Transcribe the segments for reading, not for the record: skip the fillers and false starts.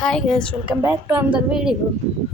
Hi guys, welcome back to another video.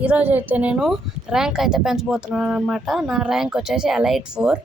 ఈరోజు అయితే నేను ర్యాంక్ అయితే పెంచబోతున్నాను అనమాట. నా ర్యాంక్ వచ్చేసి ఎలైట్ 4.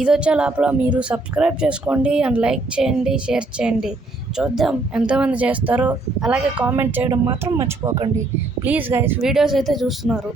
ఇది వచ్చే లోపల మీరు సబ్స్క్రైబ్ చేసుకోండి అండ్ లైక్ చేయండి, షేర్ చేయండి. చూద్దాం ఎంతమంది చేస్తారో. అలాగే కామెంట్ చేయడం మాత్రం మర్చిపోకండి ప్లీజ్ గైస్. వీడియోస్ అయితే చూస్తున్నారు,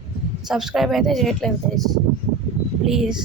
సబ్స్క్రైబ్ అయితే చేయట్లేదు గైస్. ప్లీజ్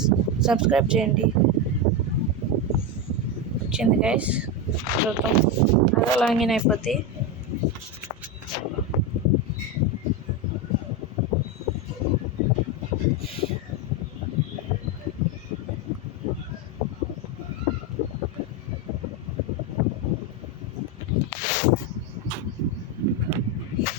సబ్స్క్రైబ్ చేయండి. వచ్చింది గైస్, చూద్దాం. అదే లాగిన్ అయిపోద్ది.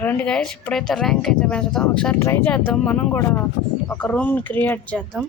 రండి గైస్, ఇప్పుడైతే ర్యాంక్ అయితే పెంచుదాం. ఒకసారి ట్రై చేద్దాం. మనం కూడా ఒక రూమ్ని క్రియేట్ చేద్దాం.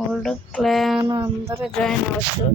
ఓల్డ్ క్లాన్ అందరూ జాయిన్ అవ్వచ్చు.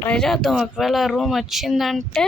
ట్రై చేద్దాం. ఒకవేళ రూమ్ వచ్చిందంటే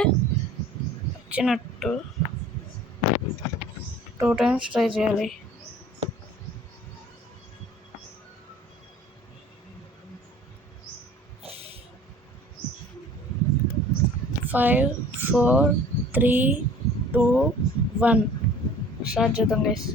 వచ్చినట్టు 2 times ట్రై చేయాలి. ఫైవ్ 4 3 2 1 స్టార్ట్ చేద్దాం గైస్.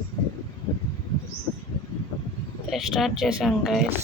స్టార్ట్ చేశాం గైస్.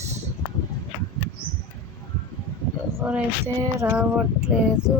ఎవరైతే రావట్లేదు.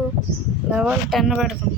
లెవెల్ 10 పెడతాం.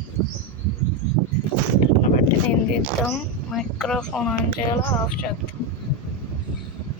10 పెట్టి నేను తీద్దాం. మైక్రోఫోన్ ఆన్ చేయాలా, ఆఫ్ చేద్దాం.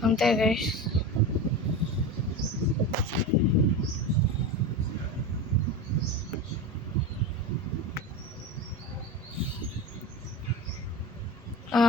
అంతే గైస్.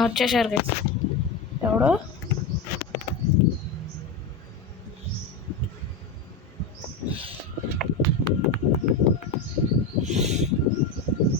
వచ్చేసారు గైస్. ఎవడో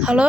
హలో,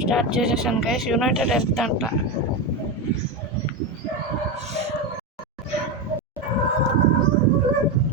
స్టార్ట్ చేసేసాను గైస్. యునైటెడ్ ఎర్త్ అంట.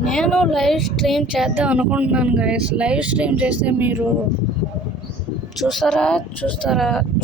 నేను లైవ్ స్ట్రీమ్ చేద్దాం అనుకుంటున్నాను గైస్. లైవ్ స్ట్రీమ్ చేస్తే మీరు చూస్తారా?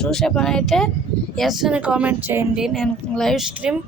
చూసే పని అయితే ఎస్ అని కామెంట్ చేయండి. నేను లైవ్ స్ట్రీమ్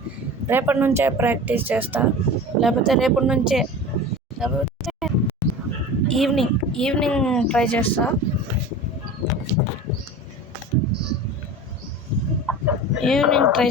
రేపటి నుంచే ప్రాక్టీస్ చేస్తా. లేకపోతే ఈవినింగ్ ట్రై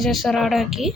చేస్తా. రావడానికి.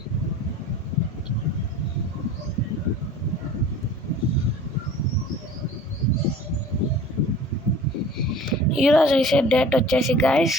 ఈరోజు వేసే డేట్ వచ్చేసి గైస్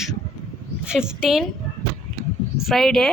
15 ఫ్రైడే.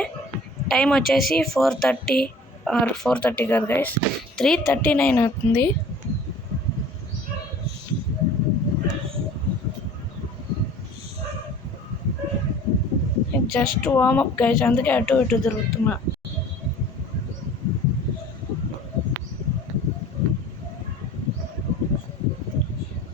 టైం వచ్చేసి 4:30 ఆర్ 4:30 కాదు గైస్, 3:39 అవుతుంది. జస్ట్ వార్మప్ గైస్, అందుకే అటు ఇటు తిరుగుతున్నా.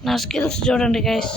నా స్కిల్స్ చూడండి గైస్.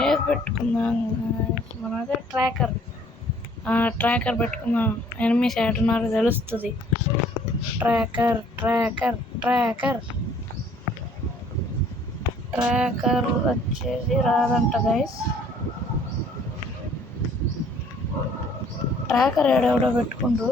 ఏది పెట్టుకుందాం? మనదే ట్రాకర్ పెట్టుకుందాం. ఎనిమిస్ ఏడున్నారు తెలుస్తుంది. ట్రాకర్ వచ్చేసి రాదంట గైస్. ట్రాకర్ ఏడెవడో పెట్టుకుంటూ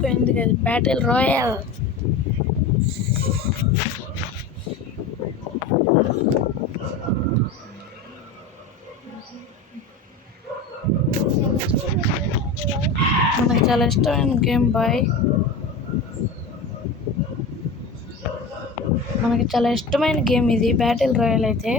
పోయింది కదా. బ్యాటిల్ రాయల్ మనకి చాలా ఇష్టమైన గేమ్ బాయ్. మనకి చాలా ఇష్టమైన గేమ్ ఇది బ్యాటిల్ రాయల్. అయితే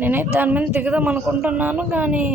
నేనైతే దాని మీద దిగుదాం అనుకుంటున్నాను, కానీ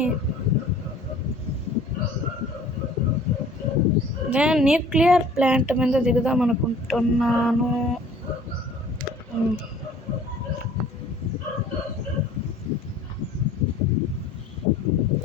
నేను న్యూక్లియర్ ప్లాంట్ మీద దిగుదాం అనుకుంటున్నాను.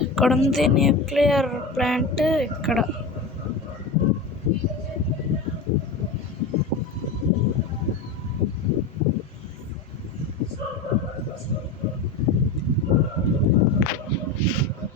ఇక్కడుంది న్యూక్లియర్ ప్లాంట్. ఇక్కడ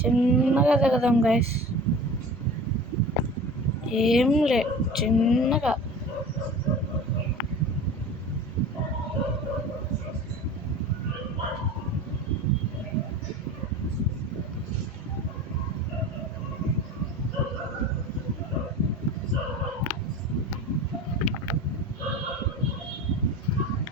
చిన్న చిన్నగా దిగదాం గైస్. ఏం లే, చిన్నగా.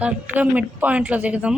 కరెక్ట్గా మిడ్ పాయింట్లో దిగుదాం.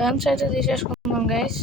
గన్స్ అయితే తీసేసుకుందాం గైస్.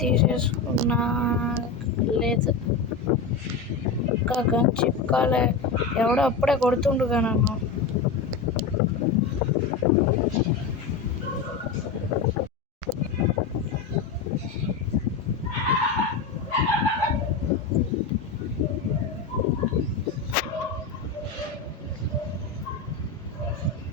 తీసేసుకున్నా లేదు, ఇంకా గన్ చిప్కాలే. ఎవడో అప్పుడే కొడుతుండుగా నన్ను.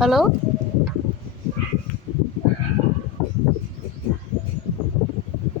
హలో,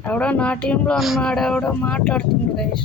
ఎవడో నా టీంలో ఉన్నాడు, ఎవడో మాట్లాడుతుండు గైస్.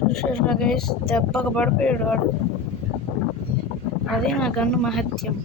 చూసారా గైస్, దెబ్బకు పడిపోయాడు వాడు. అదే నా గన్ను మహత్యం.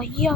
అయ్యా,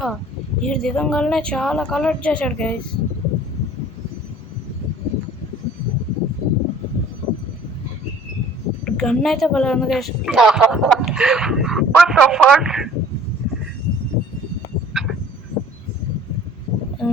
ఈ దిగంగానే చాలా కలెక్ట్ చేశాడు గైస్. గన్ అయితే భలే ఉంది గైస్.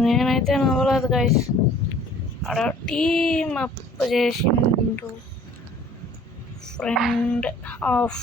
నేనైతే నవ్వలేదు గైస్. ఆడ టీమ్ అప్ చేసిండు. ఫ్రెండ్ ఆఫ్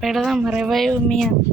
పెడదాం రివైవ్ మీ అని.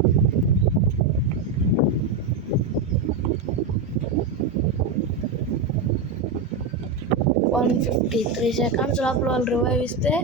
153 seconds లోపల వాళ్ళు రివైవ్ ఇస్తే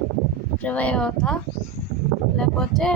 రివైవ్ అవుతా, లేకపోతే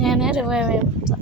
నేనే రివైవ్ అయిపోతా.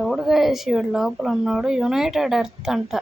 ఎవడుగా వేసి వీడు లోపల ఉన్నాడు. యునైటెడ్ ఎర్త్ అంట,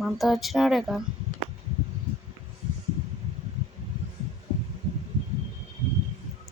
మనతో వచ్చినాడేగా.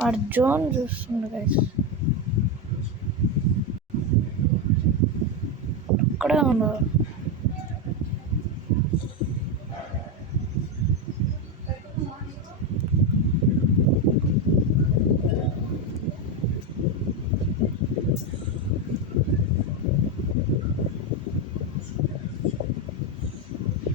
వాడు జోన్ చూస్తుండు గైస్. అక్కడే ఉన్నారు.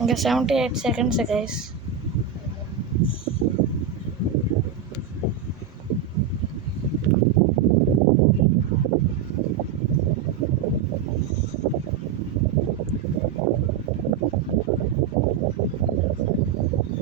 ఇంకా 78 seconds గైస్.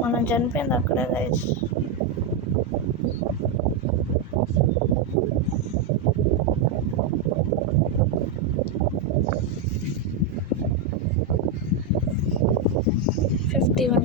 మనం చనిపోయింది అక్కడే గైస్.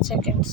seconds.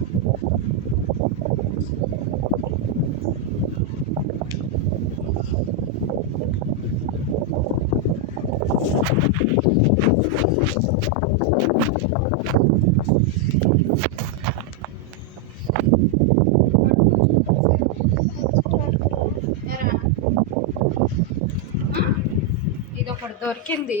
ఇదొకటి దొరికింది.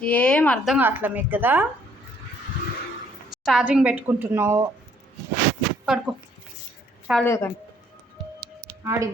ఏం అర్థం కావట్లే మీకు కదా. ఛార్జింగ్ పెట్టుకుంటున్నావు, పడుకో చాలు కానీ ఆడి